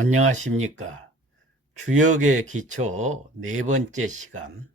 안녕하십니까. 주역의 기초 네 번째 시간.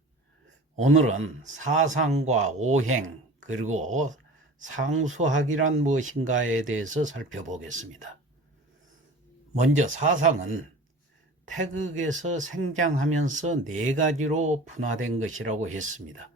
오늘은 사상과 오행 그리고 상수학이란 무엇인가에 대해서 살펴보겠습니다. 먼저 사상은 태극에서 생장하면서 네 가지로 분화된 것이라고 했습니다.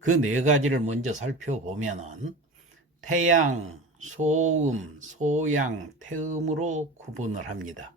그 네 가지를 먼저 살펴보면은 태양, 소음, 소양, 태음으로 구분을 합니다.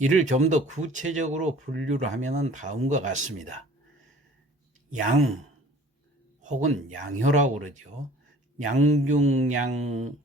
이를 좀 더 구체적으로 분류를 하면 다음과 같습니다. 양 혹은 양효라고 그러죠. 양중양,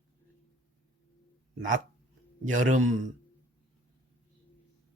낮, 여름,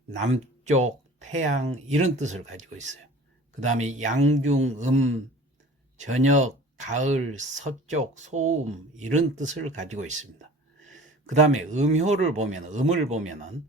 남쪽, 태양 이런 뜻을 가지고 있어요. 그 다음에 양중음, 저녁, 가을, 서쪽, 소음 이런 뜻을 가지고 있습니다. 그 다음에 음효를 보면 음을 보면은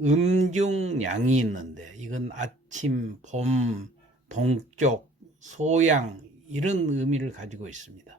음중양이 있는데 이건 아침, 봄, 동쪽, 소양 이런 의미를 가지고 있습니다.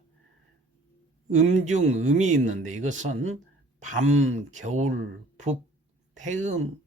음중음이 있는데 이것은 밤, 겨울, 북, 태음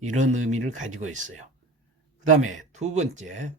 이런 의미를 가지고 있어요. 그 다음에 두 번째,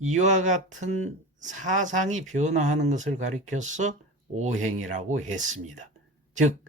이와 같은 사상이 변화하는 것을 가리켜서 오행이라고 했습니다. 즉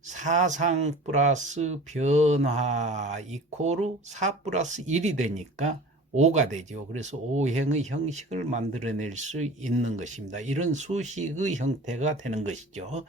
사상 플러스 변화 이코르 4 플러스 1이 되니까 5가 되죠. 그래서 오행의 형식을 만들어낼 수 있는 것입니다. 이런 수식의 형태가 되는 것이죠.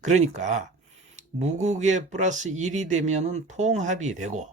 그러니까 무극의 플러스 1이 되면은 통합이 되고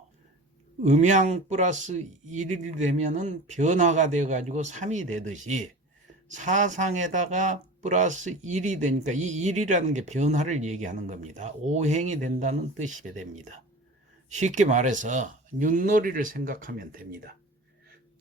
음양 플러스 1이 되면은 변화가 되어 가지고 3이 되듯이 사상에다가 플러스 1이 되니까 이 1이라는 게 변화를 얘기하는 겁니다. 오행이 된다는 뜻이 됩니다. 쉽게 말해서 윷놀이를 생각하면 됩니다.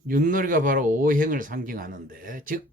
윷놀이가 바로 오행을 상징하는데, 즉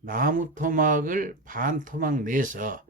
나무 토막을 반 토막 내서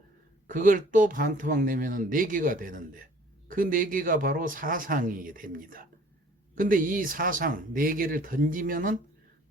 그걸 또 반 토막 내면 4개가 되는데 그 4개가 바로 사상이 됩니다. 근데 이 사상 4개를 던지면은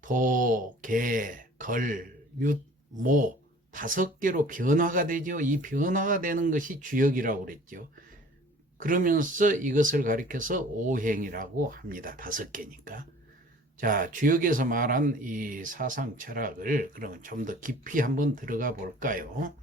도, 개, 걸, 윷, 모 5개로 변화가 되죠. 이 변화가 되는 것이 주역이라고 그랬죠. 그러면서 이것을 가리켜서 오행이라고 합니다. 5개니까. 자, 주역에서 말한 이 사상 철학을 그러면 좀 더 깊이 한번 들어가 볼까요?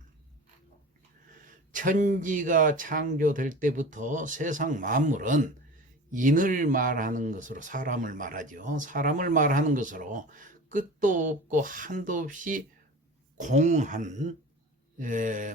천지가 창조될 때부터 세상 만물은 인을 말하는 것으로 사람을 말하죠. 사람을 말하는 것으로 끝도 없고 한도 없이 공한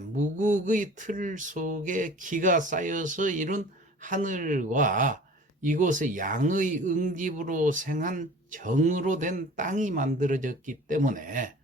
무극의 틀 속에 기가 쌓여서 이룬 하늘과 이곳의 양의 응집으로 생한 정으로 된 땅이 만들어졌기 때문에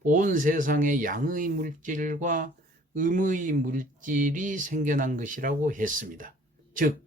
온 세상에 양의 물질과 음의 물질이 생겨난 것이라고 했습니다. 즉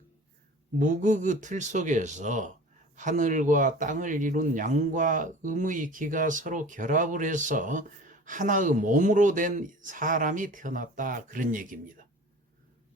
무극의 틀 속에서 하늘과 땅을 이룬 양과 음의 기가 서로 결합을 해서 하나의 몸으로 된 사람이 태어났다, 그런 얘기입니다.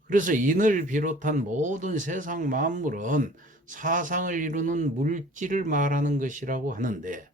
그래서 인을 비롯한 모든 세상 만물은 사상을 이루는 물질을 말하는 것이라고 하는데,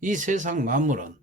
이 세상 만물은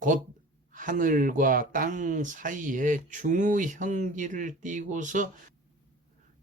곧 하늘과 땅 사이에 중의 형질을 띠고서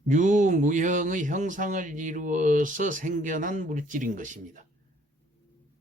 유무형의 형상을 이루어서 생겨난 물질인 것입니다.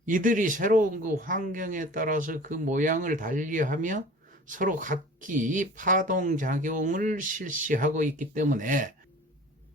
이들이 새로운 그 환경에 따라서 그 모양을 달리하며 서로 각기 파동작용을 실시하고 있기 때문에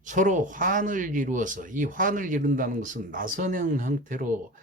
서로 환을 이루어서, 이 환을 이룬다는 것은 나선형 형태로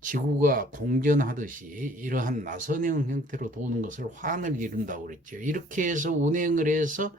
지구가 공전하듯이 이러한 나선형 형태로 도는 것을 환을 이룬다고 그랬죠. 이렇게 해서 운행을 해서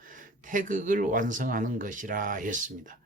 태극을 완성하는 것이라 했습니다.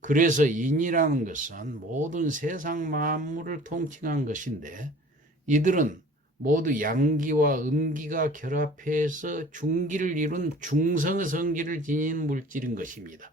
그래서 인이라는 것은 모든 세상 만물을 통칭한 것인데, 이들은 모두 양기와 음기가 결합해서 중기를 이룬 중성의 성질을 지닌 물질인 것입니다.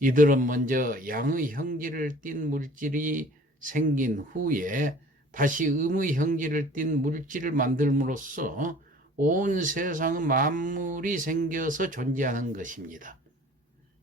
이들은 먼저 양의 형질을 띤 물질이 생긴 후에 다시 음의 형질을 띤 물질을 만들므로써 온 세상의 만물이 생겨서 존재하는 것입니다.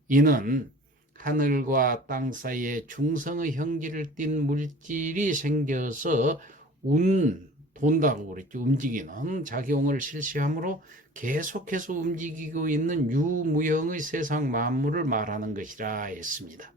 이는 하늘과 땅 사이에 중성의 형질을 띤 물질이 생겨서 돈다고 그랬죠. 움직이는 작용을 실시하므로 계속해서 움직이고 있는 유무형의 세상 만물을 말하는 것이라 했습니다.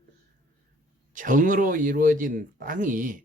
정으로 이루어진 땅이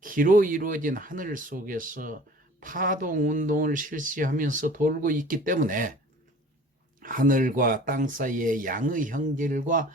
기로 이루어진 하늘 속에서 파동 운동을 실시하면서 돌고 있기 때문에 하늘과 땅 사이에 양의 형질과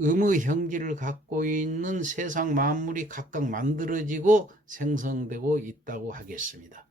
음의 형질을 갖고 있는 세상 만물이 각각 만들어지고 생성되고 있다고 하겠습니다.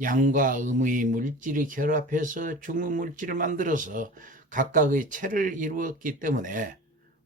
양과 음의 물질이 결합해서 중의 물질을 만들어서 각각의 체를 이루었기 때문에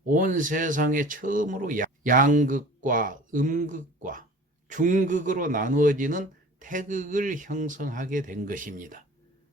온 세상에 처음으로 양극과 음극과 중극으로 나누어지는 태극을 형성하게 된 것입니다.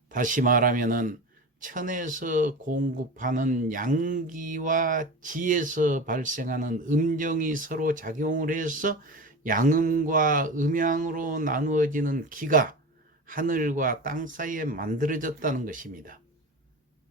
다시 말하면은 천에서 공급하는 양기와 지에서 발생하는 음정이 서로 작용을 해서 양음과 음양으로 나누어지는 기가 하늘과 땅 사이에 만들어졌다는 것입니다.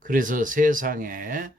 그래서 세상에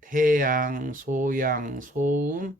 태양, 소양, 소음,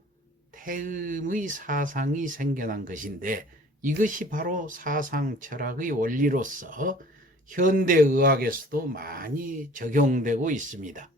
태음의 사상이 생겨난 것인데 이것이 바로 사상 철학의 원리로서 현대의학에서도 많이 적용되고 있습니다.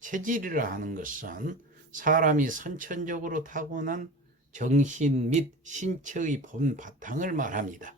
체질이라 하는 것은 사람이 선천적으로 타고난 정신 및 신체의 본 바탕을 말합니다.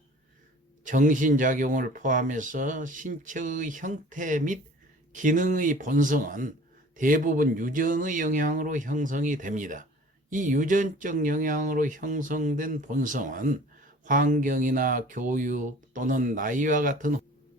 정신작용을 포함해서 신체의 형태 및 기능의 본성은 대부분 유전의 영향으로 형성이 됩니다. 이 유전적 영향으로 형성된 본성은 환경이나 교육 또는 나이와 같은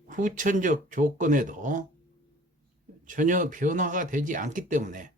후천적 조건에도 전혀 변화가 되지 않기 때문에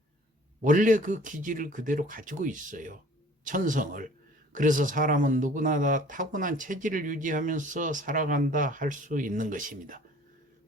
원래 그 기질을 그대로 가지고 있어요. 천성을. 그래서 사람은 누구나 다 타고난 체질을 유지하면서 살아간다 할 수 있는 것입니다.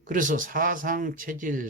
그래서 사상체질설은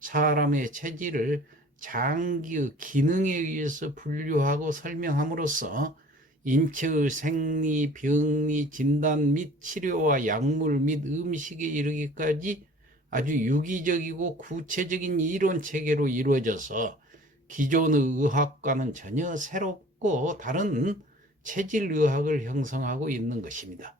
사람의 체질을 장기의 기능에 의해서 분류하고 설명함으로써 인체의 생리, 병리, 진단 및 치료와 약물 및 음식에 이르기까지 아주 유기적이고 구체적인 이론 체계로 이루어져서 기존의 의학과는 전혀 새롭고 다른 체질의학을 형성하고 있는 것입니다.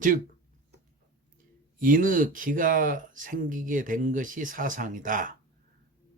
즉 인의 기가 생기게 된 것이 사상이다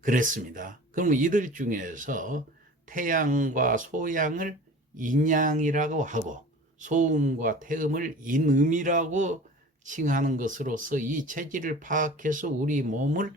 그랬습니다. 그러면 이들 중에서 태양과 소양을 인양이라고 하고 소음과 태음을 인음이라고 칭하는 것으로서 이 체질을 파악해서 우리 몸을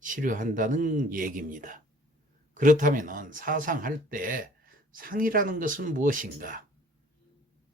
치료한다는 얘기입니다. 그렇다면 사상할 때 상이라는 것은 무엇인가?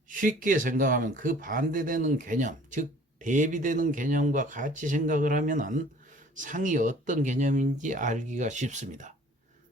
쉽게 생각하면 그 반대되는 개념, 즉 대비되는 개념과 같이 생각을 하면 상이 어떤 개념인지 알기가 쉽습니다.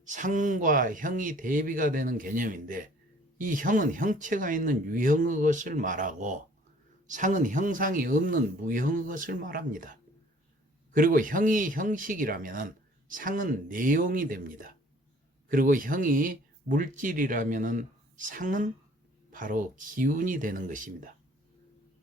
상과 형이 대비가 되는 개념인데 이 형은 형체가 있는 유형의 것을 말하고 상은 형상이 없는 무형의 것을 말합니다. 그리고 형이 형식이라면 상은 내용이 됩니다. 그리고 형이 물질이라면 상은 바로 기운이 되는 것입니다.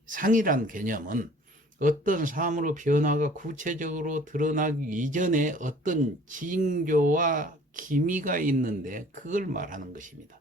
상이란 개념은 어떤 사물의 변화가 구체적으로 드러나기 이전에 어떤 징조와 기미가 있는데 그걸 말하는 것입니다.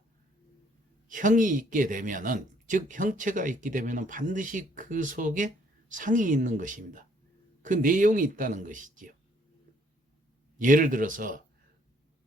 형이 있게 되면은, 즉 형체가 있게 되면은 반드시 그 속에 상이 있는 것입니다. 그 내용이 있다는 것이지요. 예를 들어서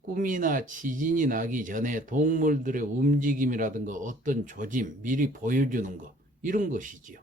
꿈이나 지진이 나기 전에 동물들의 움직임이라든가 어떤 조짐 미리 보여주는 것, 이런 것이지요.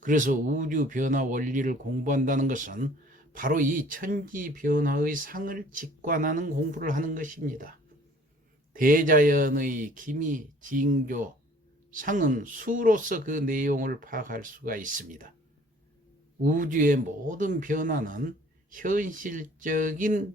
그래서 우주 변화 원리를 공부한다는 것은 바로 이 천지 변화의 상을 직관하는 공부를 하는 것입니다. 대자연의 기미, 징조, 상은 수로서 그 내용을 파악할 수가 있습니다. 우주의 모든 변화는 현실적인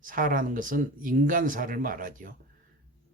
사라는 것은 인간사를 말하죠.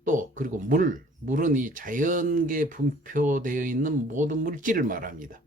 또 그리고 물은 이 자연계에 분포되어 있는 모든 물질을 말합니다.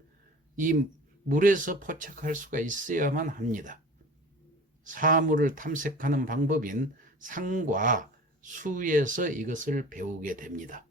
이 물에서 포착할 수가 있어야만 합니다. 사물을 탐색하는 방법인 상과 수에서 이것을 배우게 됩니다.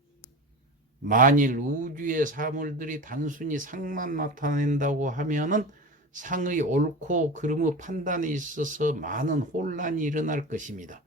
만일 우주의 사물들이 단순히 상만 나타낸다고 하면은 상의 옳고 그름의 판단에 있어서 많은 혼란이 일어날 것입니다.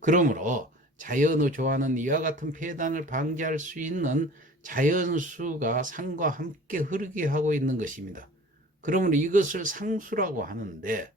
그러므로 자연의 조화는 이와 같은 폐단을 방지할 수 있는 자연수가 상과 함께 흐르게 하고 있는 것입니다. 그러므로 이것을 상수라고 하는데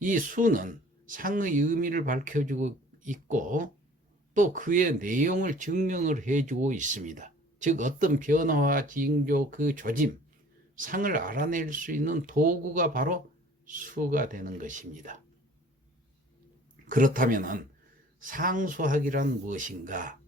이 수는 상의 의미를 밝혀주고 있고 또 그의 내용을 증명을 해주고 있습니다. 즉 어떤 변화와 징조, 그 조짐, 상을 알아낼 수 있는 도구가 바로 수가 되는 것입니다. 그렇다면 상수학이란 무엇인가?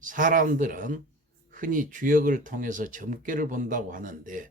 사람들은 흔히 주역을 통해서 점괘를 본다고 하는데,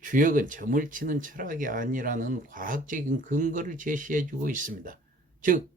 주역은 점을 치는 철학이 아니라는 과학적인 근거를 제시해주고 있습니다. 즉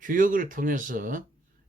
주역을 통해서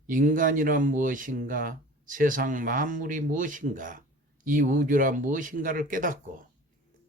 인간이란 무엇인가, 세상 만물이 무엇인가, 이 우주란 무엇인가를 깨닫고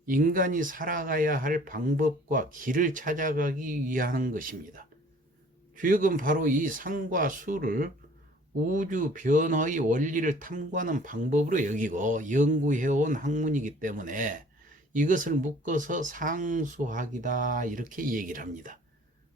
인간이 살아가야 할 방법과 길을 찾아가기 위한 것입니다. 주역은 바로 이 상과 수를 우주 변화의 원리를 탐구하는 방법으로 여기고 연구해온 학문이기 때문에 이것을 묶어서 상수학이다, 이렇게 얘기를 합니다.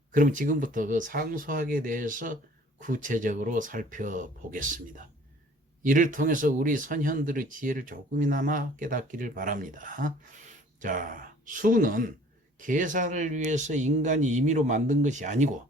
그럼 지금부터 그 상수학에 대해서 구체적으로 살펴보겠습니다. 이를 통해서 우리 선현들의 지혜를 조금이나마 깨닫기를 바랍니다. 자, 수는 계산을 위해서 인간이 임의로 만든 것이 아니고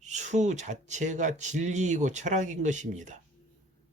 수 자체가 진리이고 철학인 것입니다.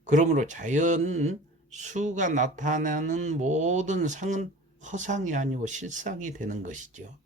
그러므로 자연 수가 나타나는 모든 상은 허상이 아니고 실상이 되는 것이죠.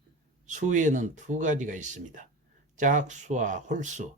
수에는 두 가지가 있습니다. 짝수와 홀수.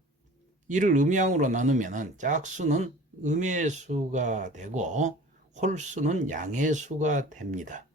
이를 음양으로 나누면 짝수는 음의 수가 되고 홀수는 양의 수가 됩니다.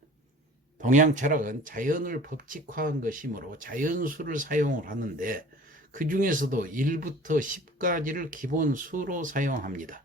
동양 철학은 자연을 법칙화한 것이므로 자연수를 사용을 하는데 그 중에서도 1부터 10까지를 기본 수로 사용합니다.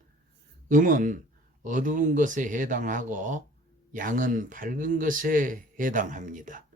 음은 어두운 것에 해당하고 양은 밝은 것에 해당합니다.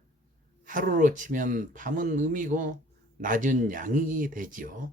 하루로 치면 밤은 음이고 낮은 양이 되지요.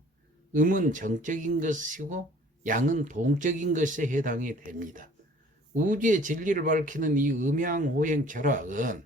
음은 정적인 것이고 양은 동적인 것에 해당이 됩니다. 우주의 진리를 밝히는 이 음양오행 철학은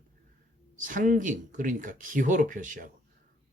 상징, 그러니까 기호로 표시하고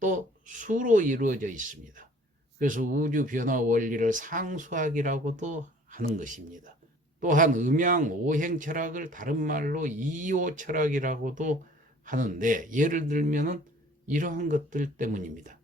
또 수로 이루어져 있습니다. 그래서 우주 변화 원리를 상수학이라고도 하는 것입니다. 또한 음양오행 철학을 다른 말로 이오 철학이라고도 하는데, 예를 들면 이러한 것들 때문입니다.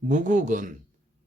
무극은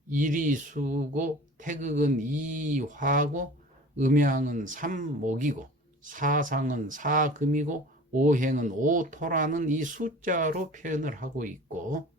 일이수고 태극은 이화고 음양은 삼목이고 사상은 사금이고 오행은 오토라는 이 숫자로 표현을 하고 있고,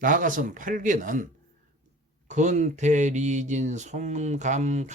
나아가서는 8개는 건태리진 솜감간곤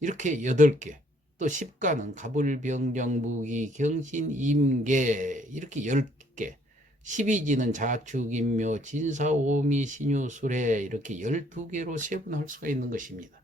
이렇게 8개, 또 10가는 가불병정무기 경신 임계 이렇게 10개, 12지는 자축인묘 진사오미 신유술해 이렇게 12개로 세분할 수가 있는 것입니다.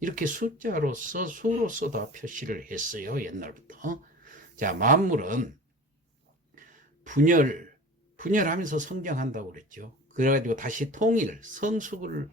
이렇게 숫자로서 수로서 다 표시를 했어요, 옛날부터. 자, 만물은 분열하면서 성장한다고 그랬죠. 그래가지고 다시 통일, 성숙을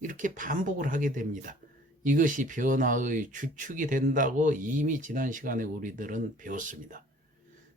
이렇게 반복을 하게 됩니다. 이것이 변화의 주축이 된다고 이미 지난 시간에 우리들은 배웠습니다.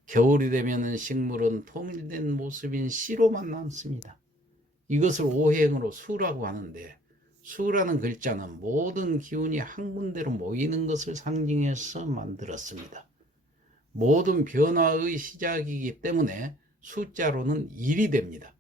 겨울이 되면 식물은 통일된 모습인 씨로만 남습니다. 이것을 오행으로 수라고 하는데, 수라는 글자는 모든 기운이 한 군데로 모이는 것을 상징해서 만들었습니다. 모든 변화의 시작이기 때문에 숫자로는 1이 됩니다.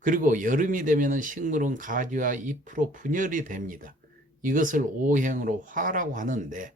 그리고 여름이 되면 식물은 가지와 잎으로 분열이 됩니다. 이것을 오행으로 화라고 하는데,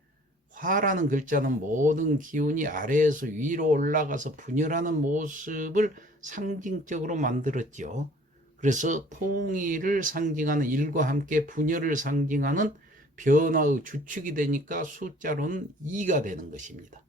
화라는 글자는 모든 기운이 아래에서 위로 올라가서 분열하는 모습을 상징적으로 만들었죠. 그래서 통일을 상징하는 일과 함께 분열을 상징하는 변화의 주축이 되니까 숫자로는 2가 되는 것입니다.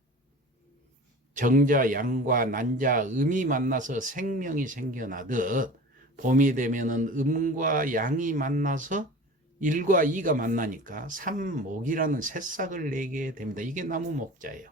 정자, 양과 난자, 음이 만나서 생명이 생겨나듯 봄이 되면은 음과 양이 만나서 1과 2가 만나니까 삼목이라는 새싹을 내게 됩니다. 이게 나무 목자예요.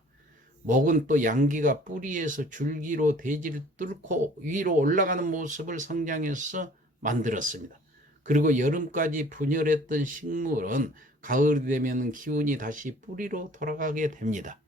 목은 또 양기가 뿌리에서 줄기로 대지를 뚫고 위로 올라가는 모습을 성장해서 만들었습니다. 그리고 여름까지 분열했던 식물은 가을이 되면 기운이 다시 뿌리로 돌아가게 됩니다.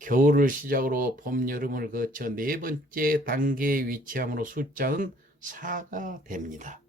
겨울을 시작으로 봄, 여름을 거쳐 4번째 단계에 위치함으로 숫자는 4가 됩니다.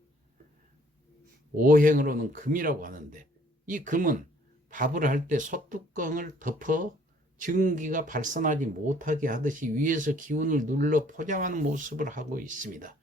오행으로는 금이라고 하는데, 이 금은 밥을 할 때 솥뚜껑을 덮어 증기가 발산하지 못하게 하듯이 위에서 기운을 눌러 포장하는 모습을 하고 있습니다.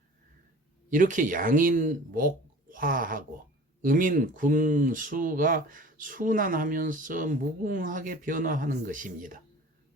이렇게 양인 목화하고 음인 금수가 순환하면서 무궁하게 변화하는 것입니다.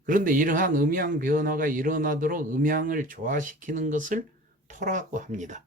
그런데 이러한 음양 변화가 일어나도록 음양을 조화시키는 것을 토라고 합니다.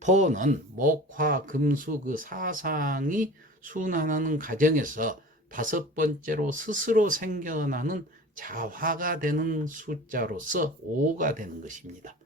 토는 목화, 금수 그 사상이 순환하는 과정에서 다섯 번째로 스스로 생겨나는 자화가 되는 숫자로서 5가 되는 것입니다.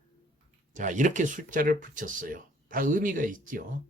자, 이렇게 숫자를 붙였어요. 다 의미가 있죠.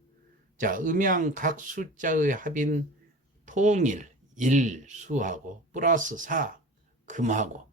자, 음양 각 숫자의 합인 통일, 1 수하고 플러스 4 금하고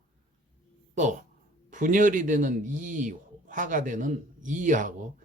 또 분열이 되는 2 화가 되는 2하고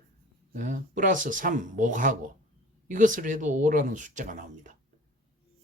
플러스 3 목하고 이것을 해도 5라는 숫자가 나옵니다.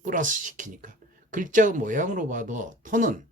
플러스 시키니까. 글자의 모양으로 봐도 토는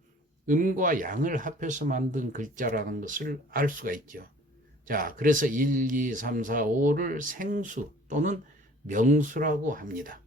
음과 양을 합해서 만든 글자라는 것을 알 수가 있죠. 자, 그래서 1, 2, 3, 4, 5를 생수 또는 명수라고 합니다.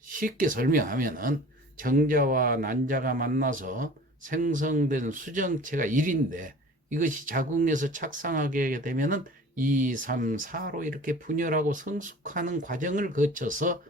쉽게 설명하면은 정자와 난자가 만나서 생성된 수정체가 1인데 이것이 자궁에서 착상하게 되면은 2, 3, 4로 이렇게 분열하고 성숙하는 과정을 거쳐서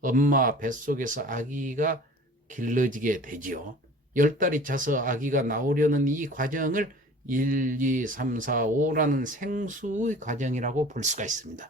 엄마 뱃속에서 아기가 길러지게 되지요. 10달이 차서 아기가 나오려는 이 과정을 1, 2, 3, 4, 5라는 생수의 과정이라고 볼 수가 있습니다.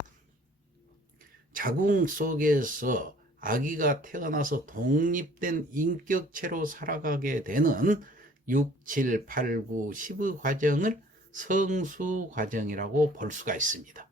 자궁 속에서 아기가 태어나서 독립된 인격체로 살아가게 되는 6, 7, 8, 9, 10의 과정을 성수 과정이라고 볼 수가 있습니다.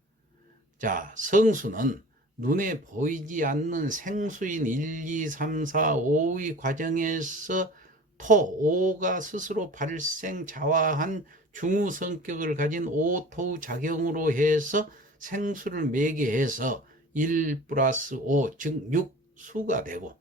자, 성수는 눈에 보이지 않는 생수인 1, 2, 3, 4, 5의 과정에서 토, 5가 스스로 발생 자화한 중후 성격을 가진 오토 작용으로 해서 생수를 매개해서 1 플러스 5, 즉 6수가 되고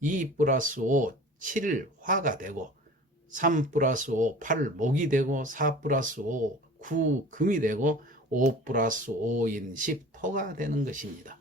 2 플러스 5, 7 화가 되고 3 플러스 5, 8 목이 되고 4 플러스 5, 9 금이 되고 5 플러스 5인 10 토가 되는 것입니다.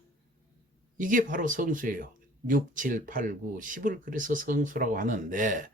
이게 바로 성수예요. 6, 7, 8, 9, 10을 그래서 성수라고 하는데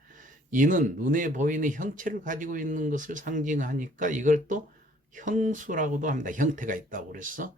이는 눈에 보이는 형체를 가지고 있는 것을 상징하니까 이걸 또 형수라고도 합니다. 형태가 있다고 그래서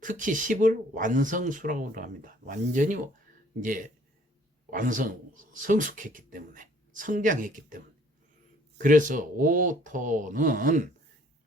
특히 10을 완성수라고도 합니다. 완전히 이제 성숙했기 때문에 성장했기 때문에 그래서 오토는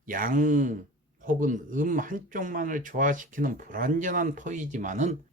양 혹은 한쪽만을 조화시키는 불완전한 토이지만은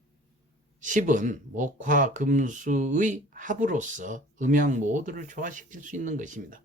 10은 목화 금수의 합으로서 음양 모두를 조화시킬 수 있는 것입니다.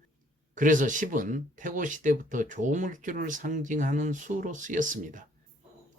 그래서 10은 태고시대부터 조물주를 상징하는 수로 쓰였습니다.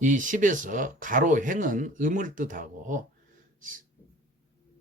이 10에서 가로 횡은 음을 뜻하고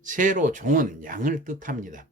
세로 종은 양을 뜻합니다.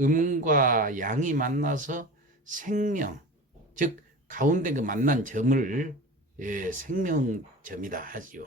음과 양이 만나서 생명, 즉 가운데 그 만난 점을 생명점이다 하지요.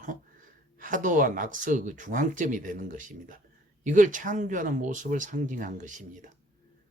하도와 낙서 그 중앙점이 되는 것입니다. 이걸 창조하는 모습을 상징한 것입니다.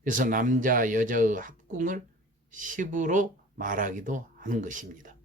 그래서 남자 여자의 합궁을 10으로 말하기도 하는 것입니다.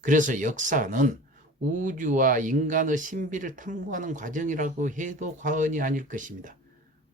그래서 역사는 우주와 인간의 신비를 탐구하는 과정이라고 해도 과언이 아닐 것입니다.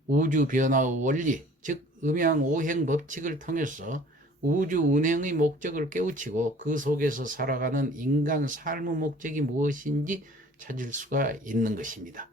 우주 변화의 원리, 즉 음양 오행 법칙을 통해서 우주 운행의 목적을 깨우치고 그 속에서 살아가는 인간 삶의 목적이 무엇인지 찾을 수가 있는 것입니다.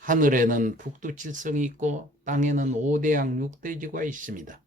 하늘에는 북두칠성이 있고 땅에는 5대양 6대지구가 있습니다.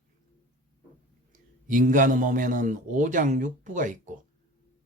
인간의 몸에는 5장6부가 있고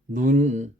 눈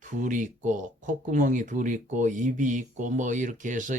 둘이 있고 콧구멍이 둘이 있고 입이 있고 뭐 이렇게 해서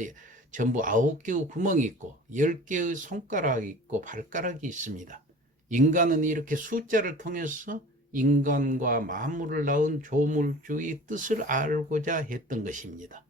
전부 9개의 구멍이 있고 10개의 손가락이 있고 발가락이 있습니다. 인간은 이렇게 숫자를 통해서 인간과 만물을 낳은 조물주의 뜻을 알고자 했던 것입니다.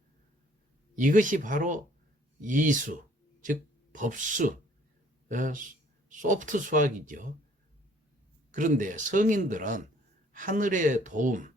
이것이 바로 이수, 즉 법수, 소프트 수학이죠. 그런데 성인들은 하늘의 도움,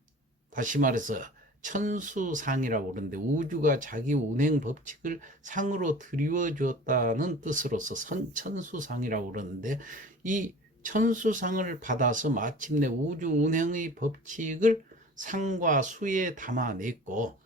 다시 말해서 천수상이라고 그러는데 우주가 자기 운행 법칙을 상으로 드리워 주었다는 뜻으로서 천수상이라고 그러는데 이 천수상을 받아서 마침내 우주 운행의 법칙을 상과 수에 담아냈고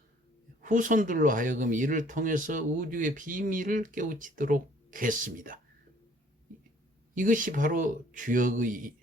후손들로 하여금 이를 통해서 우주의 비밀을 깨우치도록 했습니다. 이것이 바로 주역의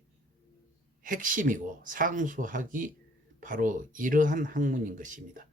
핵심이고 상수학이 바로 이러한 학문인 것입니다.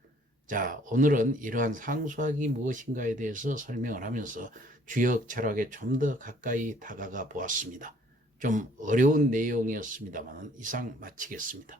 자, 오늘은 이러한 상수학이 무엇인가에 대해서 설명을 하면서 주역 철학에 좀 더 가까이 다가가 보았습니다. 좀 어려운 내용이었습니다만 이상 마치겠습니다.